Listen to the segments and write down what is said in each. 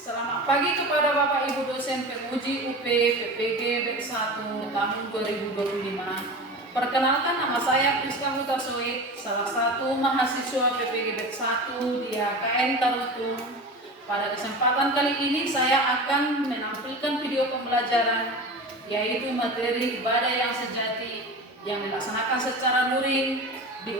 Selamat pagi kepada Bapak Ibu dosen penguji UP PPG BEK 1 tahun 2025. Perkenalkan, nama saya Priska Hutasoid, salah satu mahasiswa PPG BEK 1 di AKN Tarutung. Pada kesempatan kali ini saya akan menampilkan video pembelajaran, yaitu materi ibadah yang sejati yang dilaksanakan secara luring di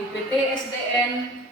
UPT SDN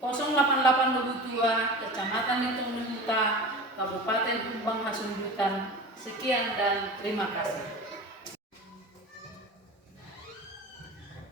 08822 Kecamatan Litung Lunta, Kabupaten Tumbang Hasundutan. Sekian dan terima kasih.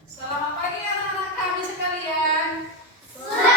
Selamat pagi anak-anak kami sekalian. Selamat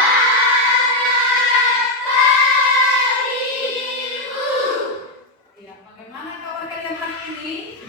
pagi, Bu. Ya, bagaimana kabar kalian hari ini?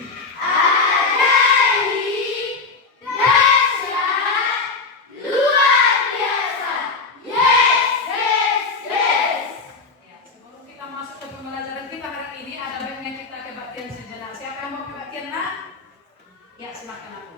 Ya, silakan aku.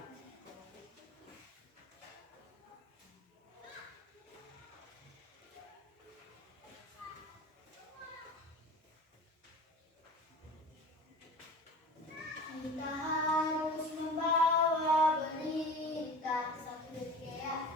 Kita harus membawa berita satu detik ya.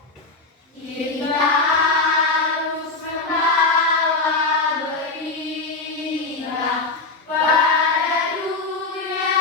Kita harus membawa berita pada dunia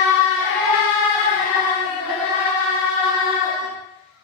yang gelap,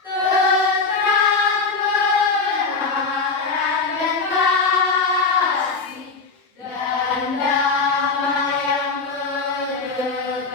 terang kebenaran dan kasih dan damai yang mendekat,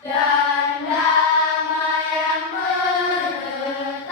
dan damai yang mendekat.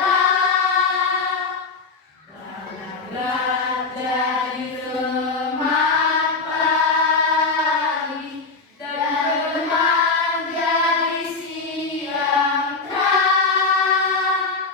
Teranglah jadi teman pagi, dan teman jadi siang terang.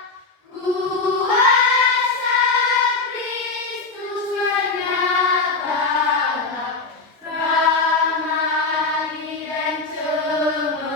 Kuasa Kristus menyatakan ramai dan cemerlang.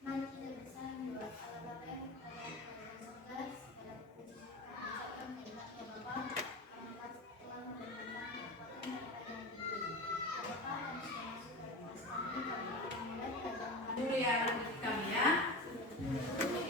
Mari kita bersama doa. Allah Bapa yang berada di surga, segala puji kita ucapkan kehendaknya Bapa, karena telah memberikan kekuatan kepada yang berdiri. Bapa, kami sudah masuk ke kelas kami akan mulai pelajaran kami. Dulu ya anak kami ya.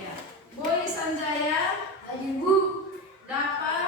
Ya. Boy Sanjaya, Hadir Bu. Dapa,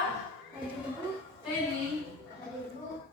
Hadir Bu. Penny, Hadir Bu.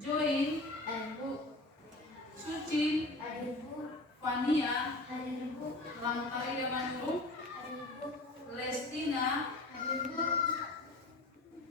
Joy, Hadir Bu. Suci, Hadir Bu. Fania, Hadir Bu. Lantari Demanuru, Hadir Bu. Lestina, Hadir Bu.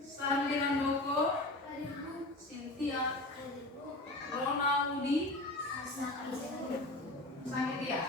Sarli Handoko, Hadir Bu. Cynthia, Hadir Bu. Rona Udi, Sakit Bu. sakit ya.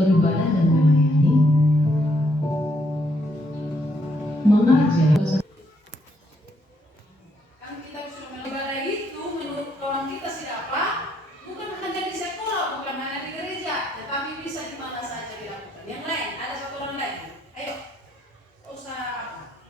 beribadah dan melayani, mengajar. Kan kita sudah ibadah itu menurut orang kita siapa? Bukan hanya di sekolah, bukan hanya di gereja, tetapi bisa di mana saja dilakukan. Yang lain, ada satu orang lain. Ayo, usaha apa?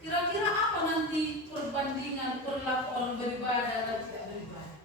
Kira-kira apa nanti perbandingan perilaku orang beribadah dan tidak beribadah?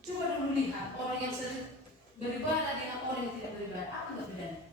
Coba dulu lihat orang yang sering beribadah dengan orang yang tidak beribadah. Apa bedanya?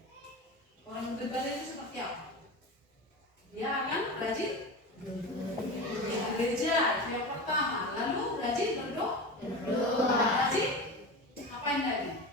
Orang yang beribadah itu seperti apa? Dia akan rajin gereja yang pertama, lalu rajin berdoa, rajin ngapain lagi?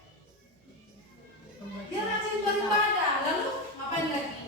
Dia rajin beribadah, lalu ngapain lagi?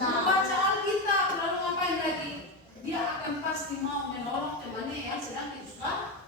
Membaca Alkitab, lalu ngapain lagi? Dia akan pasti mau menolong temannya yang sedang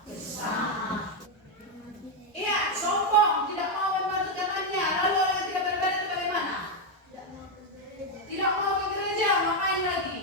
kesusahan. Iya, sombong, tidak mau membantu temannya, lalu orang yang tidak beribadah itu bagaimana? Tidak mau ke gereja, ngapain lagi?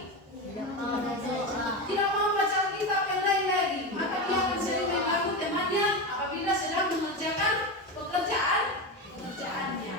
Tidak mau baca Alkitab yang lain lagi, maka dia akan sering mengganggu temannya apabila sedang mengerjakan pekerjaannya.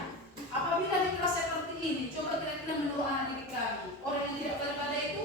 Apabila di kelas seperti ini, coba kira-kira menurut anak didik kami, orang yang tidak beribadah itu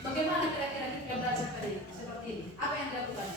bagaimana kira-kira kita belajar seperti ini? Apa yang dilakukan?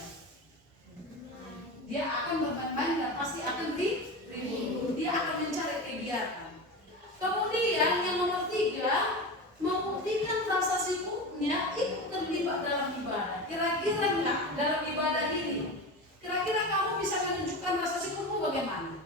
Dia akan bermain-main dan pasti akan diribut. Dia akan mencari kegiatan. Kemudian yang nomor 3, membuktikan rasa sibuknya ikut terlibat dalam ibadah. Kira-kira enggak dalam ibadah ini? Kira-kira kamu bisa menunjukkan rasa sibukmu bagaimana?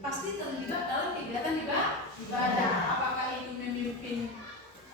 Pasti terlibat dalam kegiatan ibadah. Apakah itu memimpin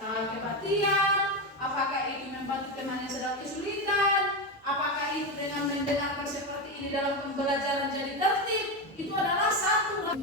kebaktian? Apakah itu membantu teman yang sedang kesulitan? Apakah itu dengan mendengarkan seperti ini dalam pembelajaran jadi tertib? Itu adalah satu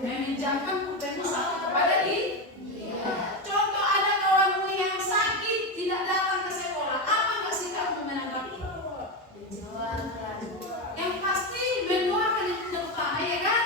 meminjamkan pulpenmu satu kepada dia. Contoh, ada kawanmu yang sakit tidak datang ke sekolah, apa nggak sikapmu menanggapi? Yang pasti mendoakan yang terutama, ya kan?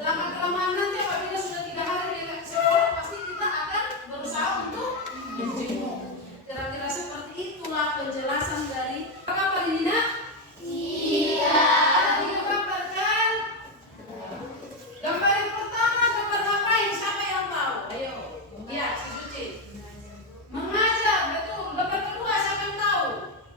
Lama-kelamaan nanti apabila sudah 3 hari dia ke sekolah, pasti kita akan berusaha untuk menjenguk. Kira-kira seperti itulah penjelasan dari apa ini, Nak? Iya. Ada 3 gambar kan? Gambar yang pertama, gambar ngapain? Siapa yang tahu? Ayo, ya, si Suci. Mengajar, betul. Gambar kedua, siapa yang tahu?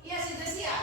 Iya, si Desia.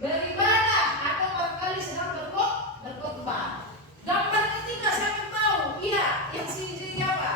Beribadah atau barangkali sedang berkhotbah. Gambar ketiga, siapa yang tahu? Iya, yang si apa?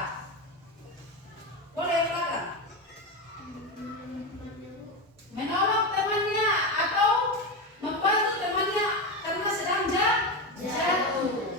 Boleh yang belakang. Menolong temannya atau membantu temannya karena sedang jatuh.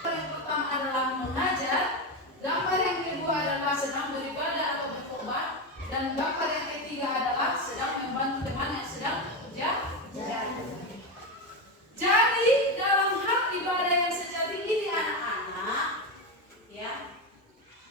Yang pertama adalah mengajar, gambar yang kedua adalah sedang beribadah atau bertobat, dan gambar yang ketiga adalah sedang membantu teman yang sedang jatuh. Jadi dalam hal ibadah yang sejati ini anak-anak, ya,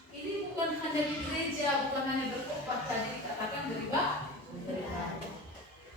ini bukan hanya di gereja, bukan hanya berkhotbah tadi dikatakan beribadah.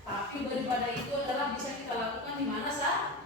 Tapi beribadah itu adalah bisa kita lakukan di mana saja.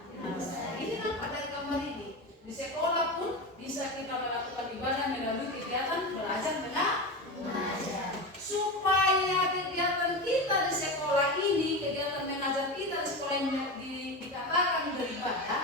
Ini nampak dari gambar ini. Di sekolah pun bisa kita melakukan ibadah melalui kegiatan belajar mengajar. Supaya kegiatan kita di sekolah ini, kegiatan mengajar kita di sekolah yang dikatakan beribadah,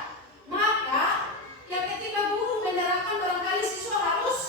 maka ya ketika guru menerangkan barangkali siswa harus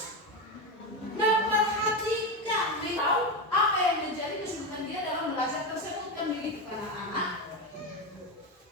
memperhatikan, tahu apa yang menjadi kesulitan dia dalam belajar tersebut, kan begitu anak-anak.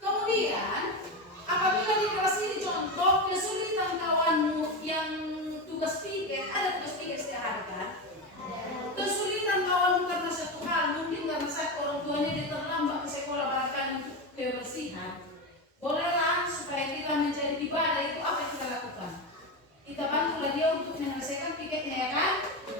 Kemudian apabila di kelas ini contoh kesulitan kawanmu yang tugas piket, ada tugas piket setiap hari kan? Kesulitan kawanmu karena satu hal, mungkin karena orang tuanya dia terlambat ke sekolah barangkali untuk kebersihan. Bolehlah supaya kita menjadi ibadah itu apa yang kita lakukan? Kita bantulah dia untuk menyelesaikan piketnya, ya kan?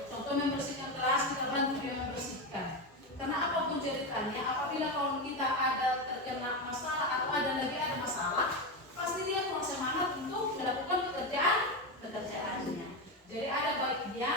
Contoh membersihkan kelas, kita bantu dia membersihkan. Karena apapun ceritanya, apabila kawan kita ada terkena masalah atau ada masalah, pasti dia kurang semangat untuk melakukan pekerjaannya. Jadi ada baiknya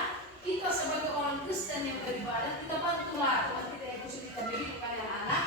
kita sebagai orang Kristen yang beribadah, kita bantulah Tuhan kita yang kesulitan begitu kan anak-anak,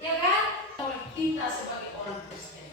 ya kan? Oleh kita sebagai orang Kristen.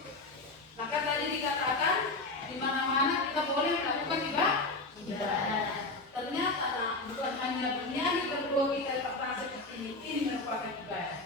Maka tadi dikatakan di mana-mana kita boleh melakukan ibadah. Ternyata bukan hanya bernyanyi berdoa kita pertama seperti ini merupakan ibadah.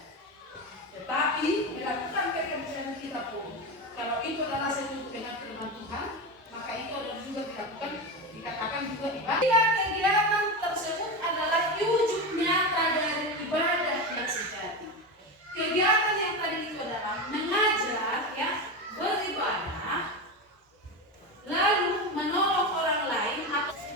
Tetapi melakukan pekerjaan kita pun, kalau itu adalah sesuatu dengan firman Tuhan, maka itu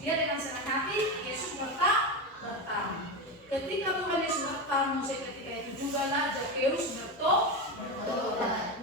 Dia dengan senang hati Yesus bertamu. Ketika Tuhan Yesus bertamu, seketika itu juga lah Zakheus bertobat.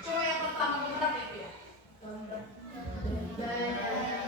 Coba yang pertama berapa itu ya?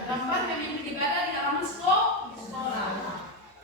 Gambar pemimpin ibadah di halaman sekolah.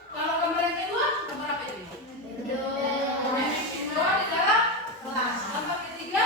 Kalau gambar yang kedua, gambar apa itu? Pemimpin kedua di dalam kelas. Gambar ketiga,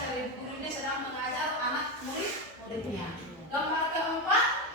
dari gurunya sedang mengajar anak muridnya. Gambar keempat,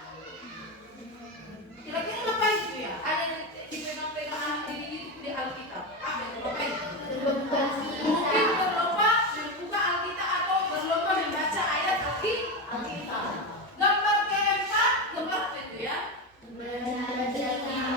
kira-kira ngapain itu ya? Ada dipegang-pegang anak ini di Alkitab. Apa itu? Ngapain? Mungkin berlomba membuka Alkitab atau berlomba membaca ayat Alkitab. Gambar keempat, gambar apa itu ya?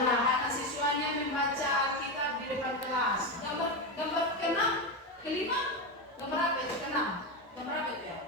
Anak siswanya membaca Alkitab di depan kelas. Gambar keenam, kelima, gambar apa itu? Keenam, gambar apa itu ya?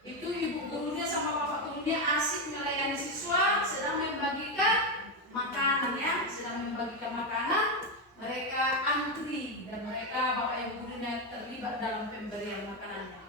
Itu ibu gurunya sama bapak gurunya asik melayani siswa, sedang membagikan makanan ya, sedang membagikan makanan. Mereka antri dan mereka bapak ibu gurunya terlibat dalam pemberian makanannya.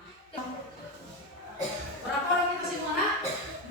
Berapa orang kita semua?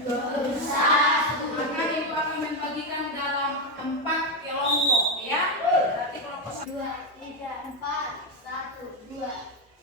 21. Maka ibu akan membagikan dalam 4 kelompok ya. Berarti kelompok 2, 3, 4, 1, 2,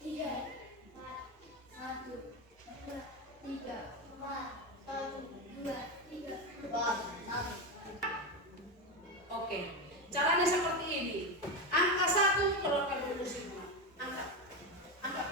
3, 4, 1, 2, 3, 4, 1, 2, 3, 4, 1. Oke, caranya seperti ini. Angka 1 keluarkan dulu kursimu. Angkat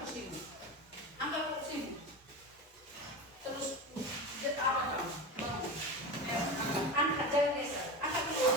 kursimu. Angkat kursimu. Terus apa kamu? Bangun. Angkat, jangan geser. Angkat dulu.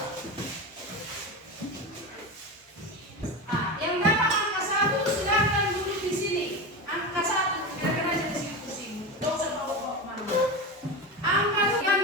Yang dapat angka 1 silakan duduk di sini. Angka 1 biarkan aja di sini kursimu. Tidak usah bawa kemana-mana. Angkat yang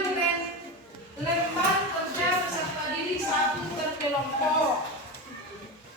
lembar kerja peserta didik 1 per kelompok.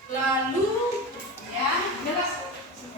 Lalu ya, jelas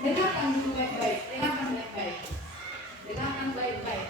dengarkan dulu baik-baik. Dengarkan baik-baik.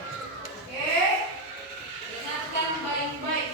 Oke? Dengarkan baik-baik.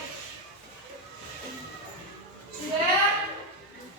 Sudah?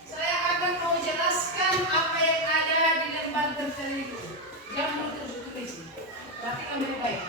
Saya akan mau jelaskan apa yang ada di lembar kerja itu. Jangan tertulis. Perhatikan baik-baik.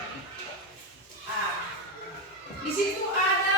Di situ ada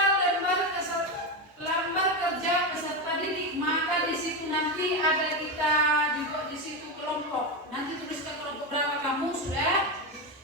lembar kerja peserta didik, maka di situ nanti ada kita dibuat di situ kelompok. Nanti tuliskan kelompok berapa kamu sudah.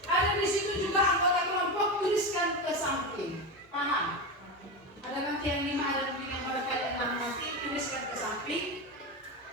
Ada di situ juga anggota kelompok, tuliskan ke samping. Paham? Ada nanti yang 5, ada nanti yang barangkali 6, nanti tuliskan ke samping.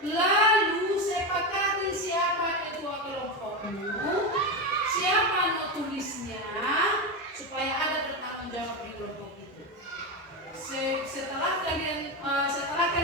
Lalu sepakati siapa ketua kelompokmu, siapa mau tulisnya, supaya ada bertanggung jawab di kelompok itu. Setelah kalian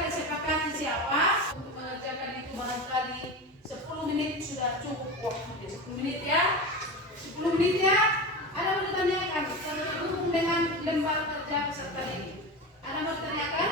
sepakati siapa untuk mengerjakan itu, barangkali 10 menit sudah cukup waktunya. 10 menit ya. 10 menit ya. Ada mau ditanyakan terhubung dengan lembar kerja peserta ini? Ada mau ditanyakan?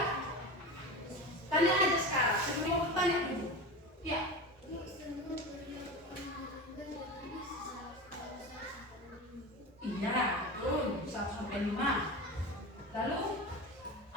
Tanya aja sekarang. Sebelum mau bertanya dulu. Ya. Iya, betul. 1 sampai 5. Lalu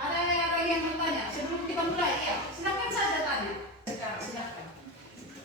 ada yang bertanya sebelum kita mulai? Ya, silakan saja tanya. Sekarang silakan.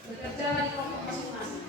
Bekerja di kelompok masing-masing.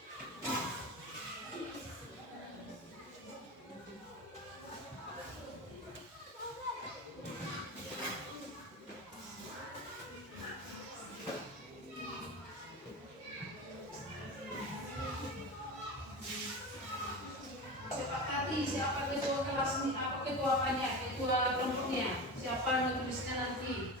Sepakati siapa ketua kelas ini, apa ketua apanya, ketua kelompoknya, siapa yang tulisnya nanti.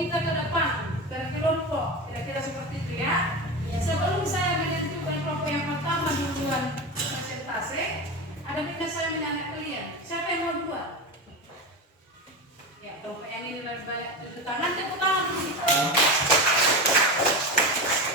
Kita ke depan per kelompok, kira-kira seperti itu ya. Sebelum saya menentukan kelompok yang pertama duluan presentase, ada minta saya menanya kalian, siapa yang mau buat? berdiri banyak itu tangan tepuk tangan dulu kita.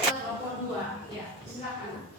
Kelompok 2, ya silakan.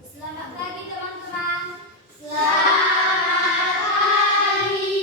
Selamat pagi teman-teman. Selamat pagi.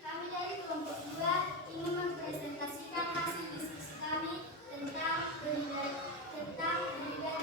Kami dari kelompok 2 ingin mempresentasikan hasil diskusi kami tentang Brigade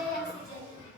yang sejati.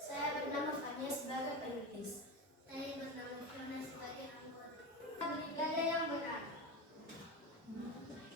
Saya bernama Fania sebagai penulis. Saya bernama Fiona sebagai anggota. Brigade yang benar.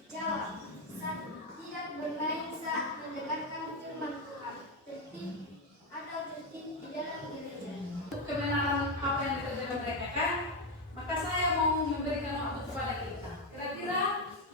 Jawab. 1. Tidak bermain saat mendengarkan firman Tuhan. Tertib atau tertib di dalam gereja. Untuk kebenaran apa yang dikerjakan mereka kan, maka saya mau memberikan waktu kepada kita. Kira-kira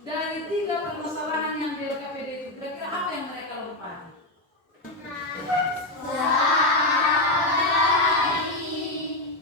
dari 3 permasalahan yang di LKPD itu, kira-kira apa yang mereka lompati?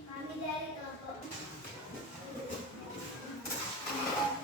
Kami dari kelompok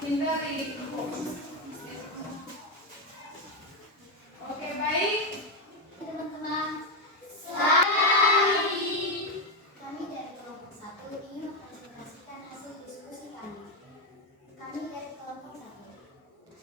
Hindari. Oke, baik. teman-teman. Kami dari kelompok 1 ingin mempresentasikan hasil diskusi kami. Kami dari kelompok 1.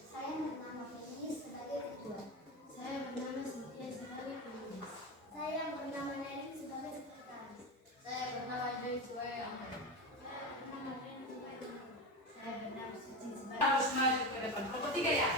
Saya bernama Feni sebagai ketua. Saya bernama Cynthia sebagai penulis. Saya bernama Neri sebagai sekretaris. Saya bernama Joy sebagai anggota. Saya bernama Ren sebagai anggota. Saya bernama Suci sebagai Harus maju ke depan. Kelompok 3 ya?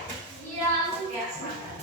Iya. Ya, silakan.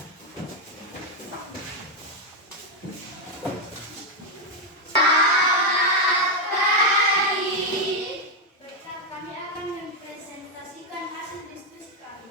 Baiklah, kami akan mempresentasikan hasil diskusi kami.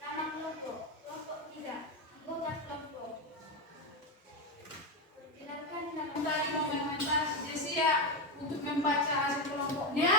Nama kelompok, kelompok 3, anggota kelompok. Perkenalkan nama Tadi mau komentar Jessia untuk membaca hasil kelompoknya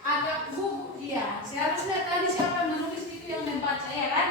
agak gugup dia. Seharusnya tadi siapa yang menulis itu yang membaca ya kan?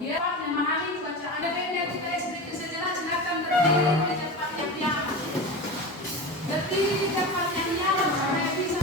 Dia memahami bacaan. Ada yang kita sedikit sejenak silakan berdiri di tempat yang nyaman. Berdiri di tempat yang nyaman supaya bisa.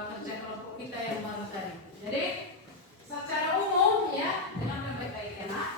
Kerja kelompok kita yang baru tadi. Jadi secara umum ya, dengan baik-baik ya nak.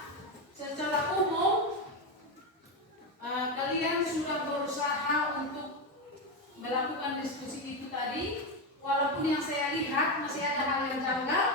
Secara umum kalian sudah berusaha untuk melakukan diskusi itu tadi. Walaupun yang saya lihat masih ada hal yang janggal.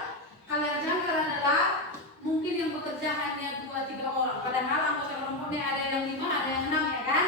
Hal yang janggal adalah mungkin yang bekerja hanya 2-3 orang. Padahal anggota kelompoknya ada yang 5, ada yang 6 ya kan?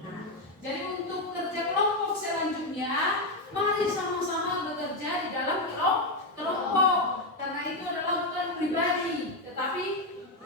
Nah, jadi untuk kerja kelompok selanjutnya, mari sama-sama bekerja di dalam kelompok. Karena itu adalah bukan pribadi, tetapi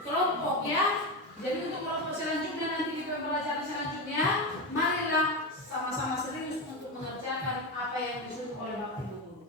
kelompok ya. Jadi untuk kelompok selanjutnya nanti di pembelajaran selanjutnya, marilah sama-sama serius untuk mengerjakan apa yang disuruh oleh Bapak Ibu Guru.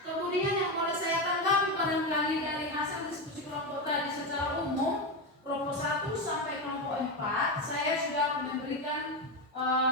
Kemudian yang boleh saya tanggapi barangkali dari hasil diskusi kelompok tadi secara umum, kelompok 1 sampai kelompok 4, saya sudah memberikan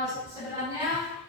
sebenarnya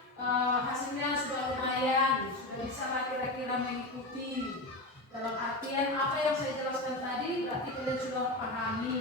hasilnya sudah lumayan, sudah bisa lah kira-kira mengikuti. Dalam artian apa yang saya jelaskan tadi berarti kalian sudah pahami.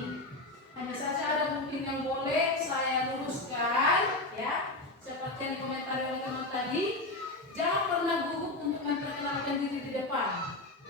Hanya saja ada mungkin yang boleh saya luruskan ya, seperti yang dikomentari oleh teman tadi. Jangan pernah gugup untuk memperkenalkan diri di depan.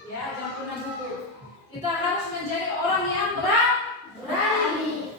Ya, jangan pernah gugup. Kita harus menjadi orang yang berani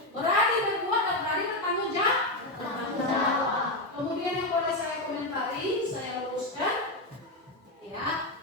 berbuat dan berani bertanggung jawab. Kemudian yang boleh saya komentari, saya luruskan, ya.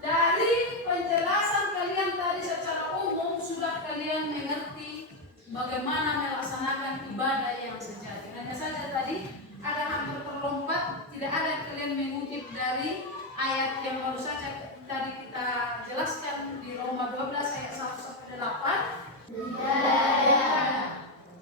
Dari penjelasan kalian tadi secara umum sudah kalian mengerti bagaimana melaksanakan ibadah yang sejati. Hanya saja tadi ada hampir terlompat, tidak ada yang kalian mengutip dari ayat yang baru saja tadi kita jelaskan di Roma 12 ayat 1-8.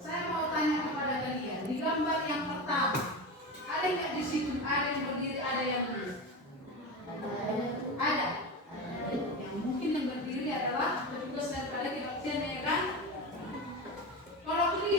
Saya mau tanya kepada kalian, di gambar yang pertama, ada nggak di situ ada yang berdiri, ada yang duduk? Ada. Yang mungkin yang berdiri adalah petugas daripada kebaktian ya kan?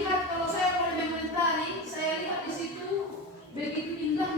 Kalau saya boleh mengomentari, saya lihat di situ begitu indahnya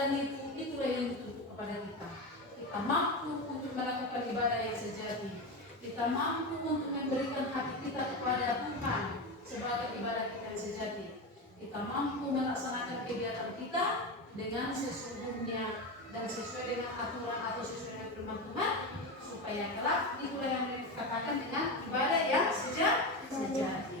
dengan sesungguhnya dan sesuai dengan aturan atau sesuai dengan firman Tuhan, supaya kelak itulah yang dikatakan dengan ibadah yang sejati.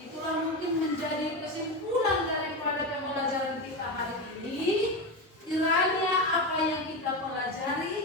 Itulah mungkin menjadi kesimpulan daripada pembelajaran kita hari ini. Kiranya apa yang kita pelajari,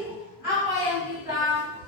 apa yang kita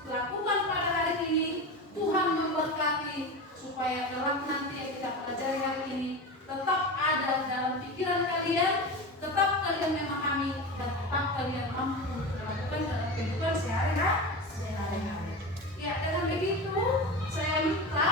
lakukan pada hari ini, Tuhan memberkati supaya kelak nanti yang kita pelajari hari ini tetap ada dalam pikiran kalian, tetap kalian memahami, dan tetap kalian mampu untuk melakukan dalam kehidupan sehari-hari. Ya, dengan begitu saya minta,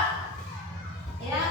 ya,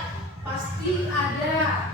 pasti ada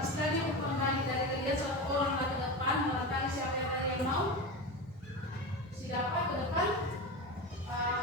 istilahnya upamanya dari kalian satu orang ke depan, barangkali siapa yang mau, siapa ke depan,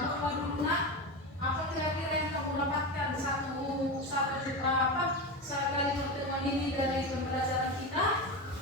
mau dulu nak, apa kira-kira yang kamu dapatkan satu juta apa sekali pertemuan ini dari pembelajaran kita,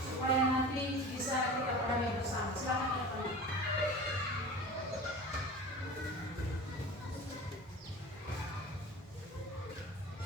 supaya nanti bisa kita pahami bersama. Silakan ke depan.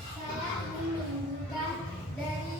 Saya ingin menunjukkan dari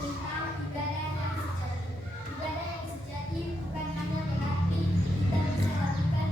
tentang ibadah yang sejati. Ibadah yang sejati bukan hanya berarti kita bisa lakukan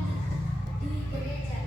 di gereja,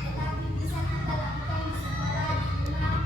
tetapi bisa kita lakukan di sekolah, di rumah,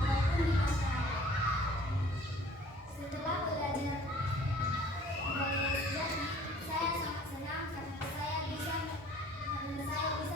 maupun di masyarakat. Setelah belajar ibadah yang sejati, saya sangat senang karena saya bisa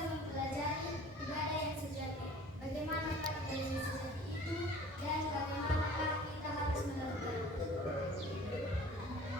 mempelajari ibadah yang sejati. Bagaimanakah ibadah yang sejati itu dan bagaimanakah kita harus melakukan.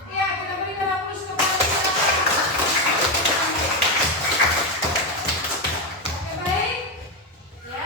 Ya, kita berikan aplaus kepada kita. Oke, baik. Ya,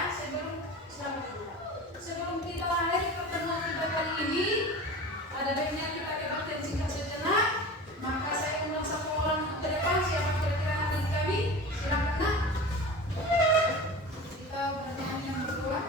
sebelum kita akhiri pertemuan kita kali ini, ada baiknya kita kebaktian singkat sejenak. Maka saya undang satu orang ke depan. Siapa kira-kira nanti kami? Silakan nak. Kita bernyanyi yang berdua.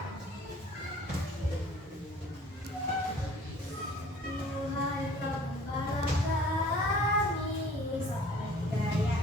Tuhan Gembala kami sampai daya.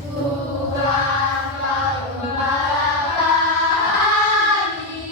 Tuhan Gembala kami,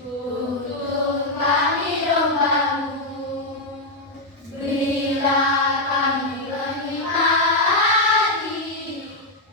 tuntun kami domba-Mu. Berilah kami menikmati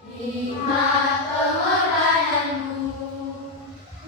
nikmat pengorbanan-Mu.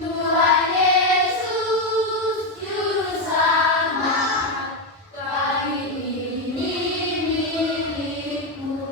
Tuhan Yesus, Juru Selamat, kami ini milik-Mu.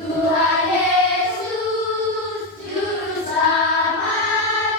Tuhan Yesus, Juru Selamat,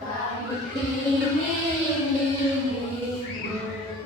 kami ini milik-Mu.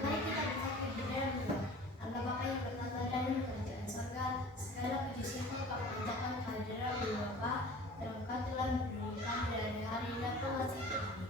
Mari kita bersatu di dalam doa. Allah Bapa yang bertata dan kerajaan surga, segala puji syukur kami panjatkan kehadiran Bapa, dan Engkau telah memberikan dari hari dan pengasih kami.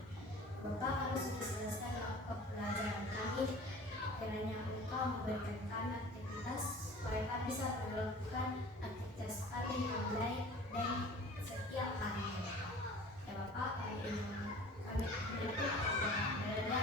Bapa, kami sudah selesai melakukan pelajaran kami. Kiranya Engkau memberikan kami aktivitas supaya kami bisa melakukan aktivitas kami yang baik dan setiap hari. Ya Bapa, kami berdoa kepada mereka,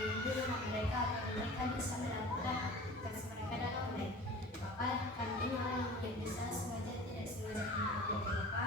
lindungi mereka agar mereka bisa melakukan aktivitas mereka dengan baik. Bapa, kami ini orang yang tidak bisa sengaja tidak sengaja menghadiri Bapa,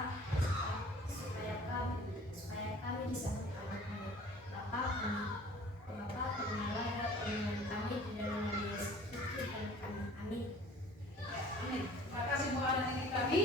supaya kami bisa berkata-kata. Bapa, terimalah doa permohonan kami di dalam nama Yesus Kristus Tuhan kami. Amin. Amin. Terima kasih Bu anak didik kami.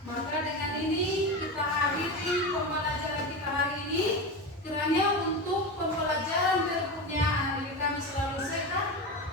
Maka dengan ini kita akhiri pembelajaran kita hari ini. Kiranya untuk pembelajaran berikutnya anak didik kami selalu sehat,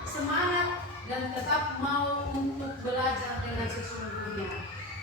semangat, dan tetap mau untuk belajar dengan sesungguhnya.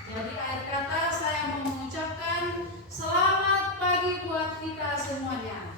Jadi akhir kata saya mau mengucapkan selamat pagi buat kita semuanya.